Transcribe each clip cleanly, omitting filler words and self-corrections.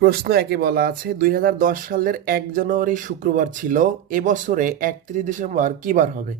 প্রশ্ন একে বলা আছে 2010 সালের 1 জানুয়ারি শুক্রবার ছিল। এবছরে 31 ডিসেম্বর কী বার হবে?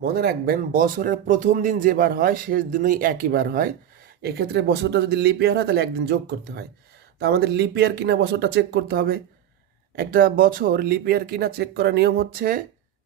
মনে রাখবেন, বছরের প্রথম দিন যে বার হয় শেষ দিনই একই বার হয়। এক্ষেত্রে বছরটা যদি লিপ ইয়ার হয় তাহলে একদিন যোগ করতে হয়। তো আমাদের লিপ ইয়ার কিনা বছরটা চেক করতে হবে। একটা বছর লিপ ইয়ার কিনা চেক করার নিয়ম হচ্ছে,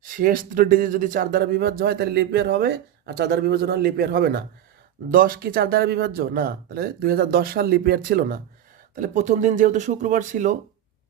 শেষ দুটো ডিজিট যদি 4 দ্বারা বিভাজ্য হয় তাহলে লিপ ইয়ার হবে, আর 4 দ্বারা বিভাজ্য হলে লিপ ইয়ার হবে না। 10 কি 4 দ্বারা বিভাজ্য না, তাহলে 2010 সাল লিপ ইয়ার ছিল না। তাহলে প্রথম দিন যেহেতু শুক্রবার ছিল,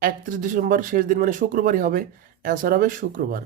31 ডিসেম্বর শেষ দিন মানে শুক্রবারই হবে। অ্যান্সার হবে শুক্রবার।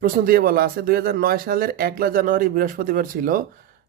প্রশ্ন দিয়ে বলা আছে 2009 সালের 1 জানুয়ারি বৃহস্পতিবার ছিল।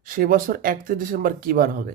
সে বছর 31 ডিসেম্বর কী বার হবে?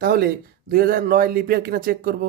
তাহলে 2009 লিপ ইয়ার কিনা চেক করব।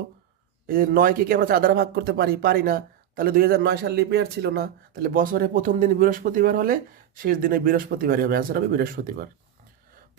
এই যে 9কে কি আমরা 4 দ্বারা ভাগ করতে পারি? পারি না। তাহলে 2009 সাল লিপ ইয়ার ছিল না। তাহলে বছরের প্রথম দিন বৃহস্পতিবার হলে শেষ দিনে বৃহস্পতিবারই হবে। অ্যান্সার হবে বৃহস্পতিবার।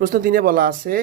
প্রশ্ন 3-এ বলা আছে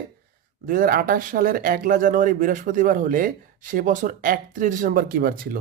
2028 সালের 1 জানুয়ারি বৃহস্পতিবার হলে সে বছর 31 ডিসেম্বর কী বার ছিল?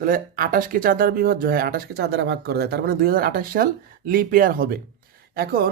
তাহলে 28কে 4 দ্বারা বিভাজ্য হয়, 28কে 4 দ্বারা ভাগ করা যায়, তার মানে 2028 সাল লিপ ইয়ার হবে। এখন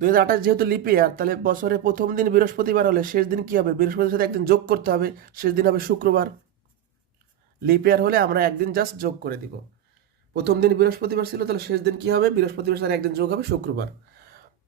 2028 যেহেতু লিপ ইয়ার, তাহলে বছরের প্রথম দিন বৃহস্পতিবার হলে শেষ দিন কী হবে? বৃহস্পতির সাথে একদিন যোগ করতে হবে, শেষ দিন হবে শুক্রবার। লিপ ইয়ার হলে আমরা একদিন জাস্ট যোগ করে দিব। প্রথম দিন বৃহস্পতিবার ছিল, তাহলে শেষ দিন কী হবে? বৃহস্পতিবার সাথে একদিন যোগ হবে, শুক্রবার।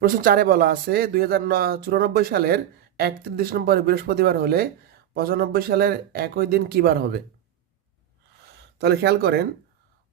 প্রশ্ন 4-এ বলা আছে 2094 সালের 31 ডিসেম্বর বৃহস্পতিবার হলে 95 সালের একই দিন কী বার হবে? তাহলে খেয়াল করেন,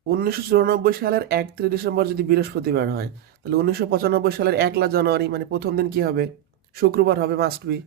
1994 সালের 31 ডিসেম্বর যদি বৃহস্পতিবার হয়, তাহলে 1995 সালের 1 জানুয়ারি মানে প্রথম দিন কী হবে? শুক্রবার হবে, মাস্ট বি।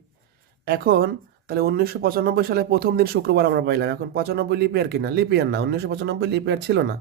এখন তাহলে 1995 সালের প্রথম দিন শুক্রবার আমরা পাইলাম। এখন 95 লিপ ইয়ার কিনা? লিপ ইয়ার না, 1995 লিপ ইয়ার ছিল না।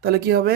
তাহলে কি হবে?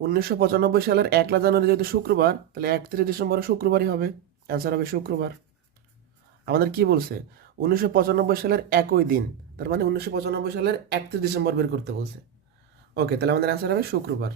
1995 সালের 1 জানুয়ারি যেহেতু শুক্রবার, তাহলে 31 ডিসেম্বরও শুক্রবারই হবে। অ্যান্সার হবে শুক্রবার। আমাদের কি বলছে? 1995 সালের একই দিন, তার মানে 1995 সালের 31 ডিসেম্বর বের করতে বলছে। ওকে, তাহলে আমাদের অ্যান্সার হবে শুক্রবার।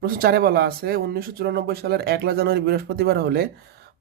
প্রশ্ন 4-এ বলা আছে 1994 সালের 1 জানুয়ারি বৃহস্পতিবার হলে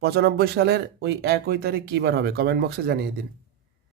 95 সালের ওই একই তারিখ কী বার হবে? কমেন্ট বক্সে জানিয়ে দিন।